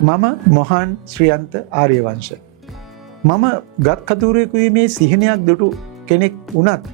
මම මොහන් ශ්‍රියන්ත ආර්යවංශ. මම ගත් කතුරෙකු වීමේ සිහිනයක් දුටු කෙනෙක් වුණත්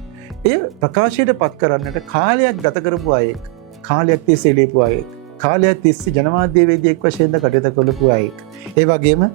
එය ප්‍රකාශයට පත් කරන්නට කාලයක් ගත කරපු අයෙක්, කාලයක් තිස්සේ ලියපු අයෙක්, කාලයක් තිස්සේ ජනමාධ්‍යවේදියෙක් වශයෙන්ද කටයුතු කරපු අයෙක්. ඒ වගේම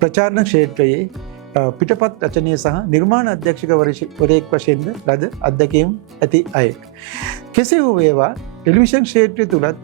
ප්‍රචාරණ ක්ෂේත්‍රයේ පිටපත් රචනය සහ නිර්මාණ අධ්‍යක්ෂකවරයෙක් වශයෙන්ද ලද අත්දැකීම් ඇති අයෙක්. කෙසේ වූ ඒවා ටෙලිවිෂන් ක්ෂේත්‍රය තුලත්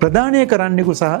ප්‍රදානය කරන්නෙකු සහ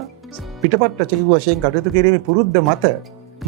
පිටපත් රචකයෙකු වශයෙන් කටයුතු කිරීමේ පුරුද්ද මත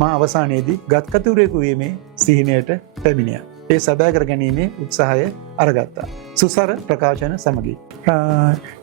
මා අවසානයේදී ගත් කතුරෙකු වීමේ සිහිනයට පැමිණියා. ඒ සබෑ කර ගැනීමේ උත්සාහය අරගත්තා. සුසර ප්‍රකාශන සමගින්.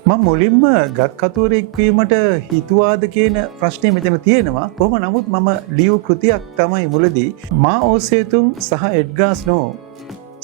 මම මුලින්ම ගත් කතුරෙක් වීමට හිතුවාද කියන ප්‍රශ්නේ මෙතන තියෙනවා. කොහොම නමුත් මම ලියූ කෘතියක් තමයි මුලදී මා ඕසේතුන් සහ එඩ්ගා ස්නෝ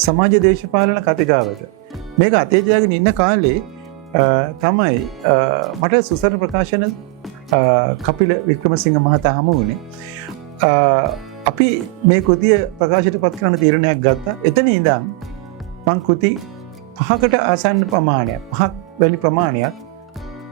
සමාජ දේශපාලන කතිකාවත. මේක අතේ තියාගෙන ඉන්න කාලේ තමයි මට සුසර ප්‍රකාශන කපිල වික්‍රමසිංහ මහතා හමු වුණේ. අපි මේ කෘතිය ප්‍රකාශයට පත් කරන්න තීරණයක් ගත්තා. එතන ඉඳන් මං කෘති 5කට ආසන්න ප්‍රමාණයක්, 5ක් වැනි ප්‍රමාණයක්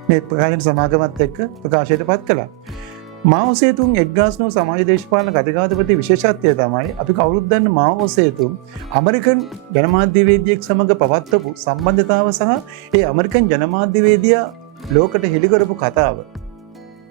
මේ ප්‍රකාශන සමාගමත් එක්ක ප්‍රකාශයට පත් කළා. මාओසේතුන් එඩ්ගා ස්නෝ සමාජ දේශපාලන කතිකාධිපති විශේෂත්වය තමයි අපි කවුරුත් දන්න මාओසේතුන් ඇමරිකන් ජනමාධ්‍යවේදියෙක් සමග පවත්වපු සම්බන්ධතාව සහ ඒ ඇමරිකන් ජනමාධ්‍යවේදියා ලෝකට හෙළි කරපු කතාව.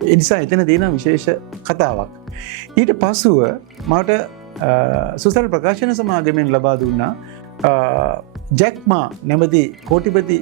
ඒ නිසා එතන දෙන විශේෂ කතාවක්. ඊට පසුව මට සුසර ප්‍රකාශන සමාගමෙන් ලබා දුන්නා ජැක්මා නැමැති කෝටිපති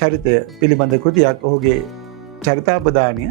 චරිතය පිළිබඳ කෘතියක්. ඔහුගේ චරිතාපදානය.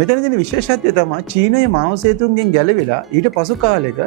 මෙතන තියෙන විශේෂත්වය තමයි චීනයේ මාओසේතුන්ගෙන් ගැලවිලා ඊට පසු කාලෙක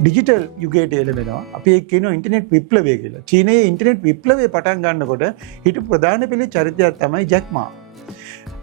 ඩිජිටල් යුගයට එළවෙනවා. අපි ඒක කියනවා ඉන්ටර්නෙට් විප්ලවය කියලා. චීනයේ ඉන්ටර්නෙට් විප්ලවය පටන් ගන්නකොට හිටපු ප්‍රධාන පිළි චරිතයක් තමයි ජැක්මා.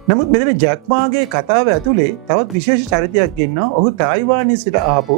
නමුත් මෙතන ජැක්මාගේ කතාව ඇතුලේ තවත් විශේෂ චරිතයක් ඉන්නවා. ඔහු තායිවානයේ සිට ආපු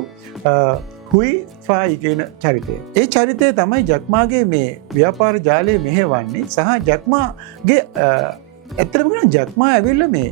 හුයි ෆායි කියන චරිතය. ඒ චරිතය තමයි ජැක්මාගේ මේ ව්‍යාපාර ජාලය මෙහෙවන්නේ සහ ජැක්මාගේ ඇත්තටම කියන ජැක්මා ඇවිල්ලා මේ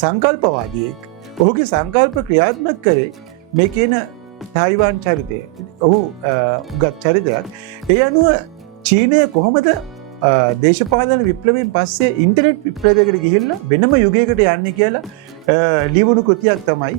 සංකල්පවාදියෙක්. ඔහුගේ සංකල්ප ක්‍රියාත්මක කරේ මේ කියන තායිවාන් චරිතය. ඔහු උගත් චරිතයක්. ඒ අනුව චීනය කොහොමද දේශපාලන විප්ලවයෙන් පස්සේ ඉන්ටර්නෙට් විප්ලවයකට ගිහිල්ලා වෙනම යුගයකට යන්නේ කියලා ලියවුණු කෘතියක් තමයි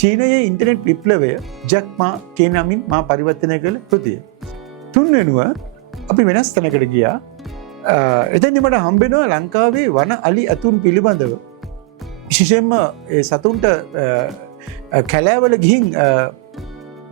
චීනයේ ඉන්ටර්නෙට් විප්ලවය ජැක්මා කියන නමින් මා පරිවර්තනය කළ කෘතිය. තුන්වෙනුව අපි වෙනස් තැනකට ගියා. එතෙන්දි මට හම්බෙනවා ලංකාවේ වන අලි ඇතුන් පිළිබඳව විශේෂයෙන්ම ඒ සතුන්ට කැලෑවල ගිහින්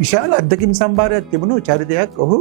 විශාල අත්දැකීම් සම්භාරයක් තිබුණු චරිතයක්. ඔහු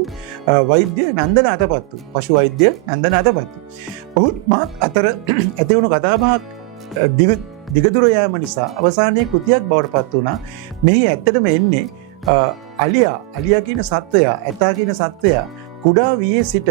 වෛද්‍ය නන්දන අතපත්තු, පශු වෛද්‍ය නන්දන අතපත්තු. ඔහුත් මාත් අතර ඇති වුණු කතාබහක් දිගදුර යෑම නිසා අවසානයේ කෘතියක් බවට පත් වුණා. මෙහි ඇත්තටම එන්නේ අලියා කියන සත්වයා, ඇතා කියන සත්වයා කුඩා වියේ සිට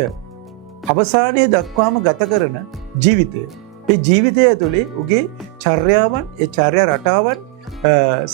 අවසානයේ දක්වාම ගත කරන ජීවිතය. ඒ ජීවිතය ඇතුලේ උගේ චර්යාවන්, ඒ චර්යා රටාවන්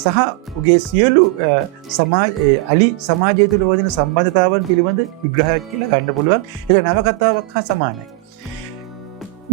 සහ උගේ සියලු අලි සමාජය තුළ වදින සම්බන්ධතාවන් පිළිබඳ විග්‍රහයක් කියලා ගන්න පුළුවන්. ඒක නවකතාවක් හා සමානයි.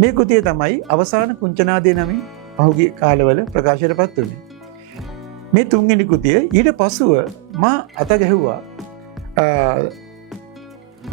මේ කෘතිය තමයි අවසාන කුංචනාදේ නමින් පහුගිය කාලවල ප්‍රකාශයට පත් වුණේ. මේ තුන්වෙනි කෘතිය ඊට පසුව මා අත ගැහුවා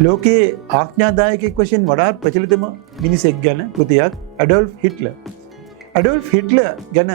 ලෝකයේ ආඥාදායකයෙක් වශයෙන් වඩාත් ප්‍රචලිතම මිනිසෙක් ගැන කෘතියක් ඇඩොල්ෆ් හිට්ලර්. ඇඩොල්ෆ් හිට්ලර් ගැන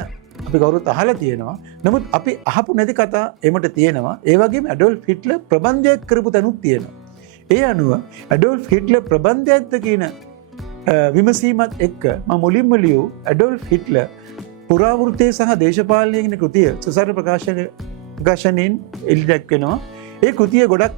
අපි කවුරුත් අහලා තියෙනවා. නමුත් අපි අහපු නැති කතා එමට තියෙනවා. ඒ වගේම ඇඩොල්ෆ් හිට්ලර් ප්‍රබන්ධයක් කරපු තැනුත් තියෙනවා. ඒ අනුව ඇඩොල්ෆ් හිට්ලර් ප්‍රබන්ධයක්ද කියන විමසීමත් එක්ක මම මුලින්ම ලියූ ඇඩොල්ෆ් හිට්ලර් පුරාවෘත්තය සහ දේශපාලනය කියන කෘතිය සුසර ප්‍රකාශනයෙන් එළි දැක්වෙනවා. ඒ කෘතිය ගොඩක්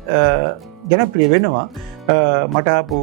ජනප්‍රිය වෙනවා. මට ආපු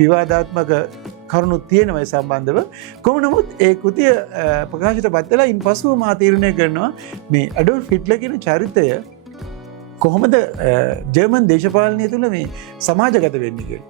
විවාදාත්මක කරුණුත් තියෙනවා ඒ සම්බන්ධව. කොහොම නමුත් ඒ කෘතිය ප්‍රකාශයට පත් වෙලා ඉන් පසුව මා තීරණය කරනවා මේ ඇඩොල්ෆ් හිට්ලර් කියන චරිතය කොහොමද ජර්මන් දේශපාලනය තුළ මේ සමාජගත වෙන්නේ කියලා.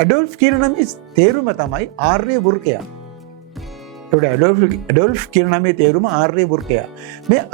ඇඩොල්ෆ් කියන නමේ තේරුම තමයි ආර්ය වෘකයා. ඇඩොල්ෆ් කියන නමේ තේරුම ආර්ය වෘකයා. මේ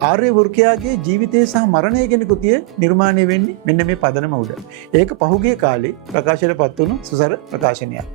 ආර්ය වෘකයාගේ ජීවිතය සහ මරණය ගැන කෘතිය නිර්මාණය වෙන්නේ මෙන්න මේ පදනම උඩ. ඒක පහුගිය කාලේ ප්‍රකාශයට පත් වුණු සුසර ප්‍රකාශනයක්.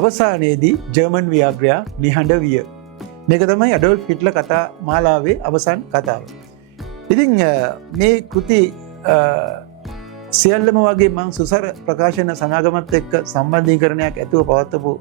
අවසානයේදී ජර්මන් ව්‍යාග්‍රයා නිහඬ විය. මේක තමයි ඇඩොල්ෆ් හිට්ලර් කතා මාලාවේ අවසන් කතාව. ඉතින් මේ කෘති සියල්ලම වගේ මං සුසර ප්‍රකාශන සමාගමත් එක්ක සම්බන්ධීකරණයක් ඇතුව පවත්වපු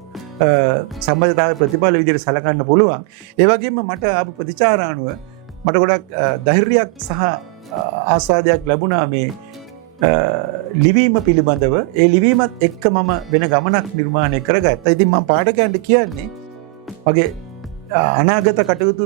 සම්බන්ධතාවය ප්‍රතිඵල විදිහට සලකන්න පුළුවන්. ඒ වගේම මට ආපු ප්‍රතිචාරාණුව මට ගොඩක් ධෛර්යයක් සහ ආස්වාදයක් ලැබුණා මේ ලිවීම පිළිබඳව. ඒ ලිවීමත් එක්ක මම වෙන ගමනක් නිර්මාණය කරගත්තා. ඉතින් මම පාඨකයන්ට කියන්නේ මගේ අනාගත කටයුතු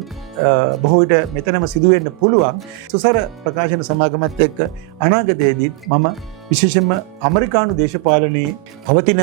බොහෝ විට මෙතනම සිදුවෙන්න පුළුවන්. සුසර ප්‍රකාශන සමාගමත් එක්ක අනාගතයේදී මම විශේෂයෙන්ම ඇමරිකානු දේශපාලනයේ පවතින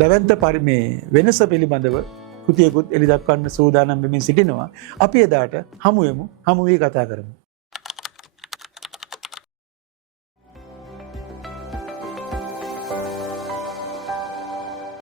දැවැන්ත පරිමේ වෙනස පිළිබඳව කෘතියකුත් එළි දක්වන්න සූදානම් වෙමින් සිටිනවා. අපි එදාට හමු වෙමු. හමු වී කතා කරමු.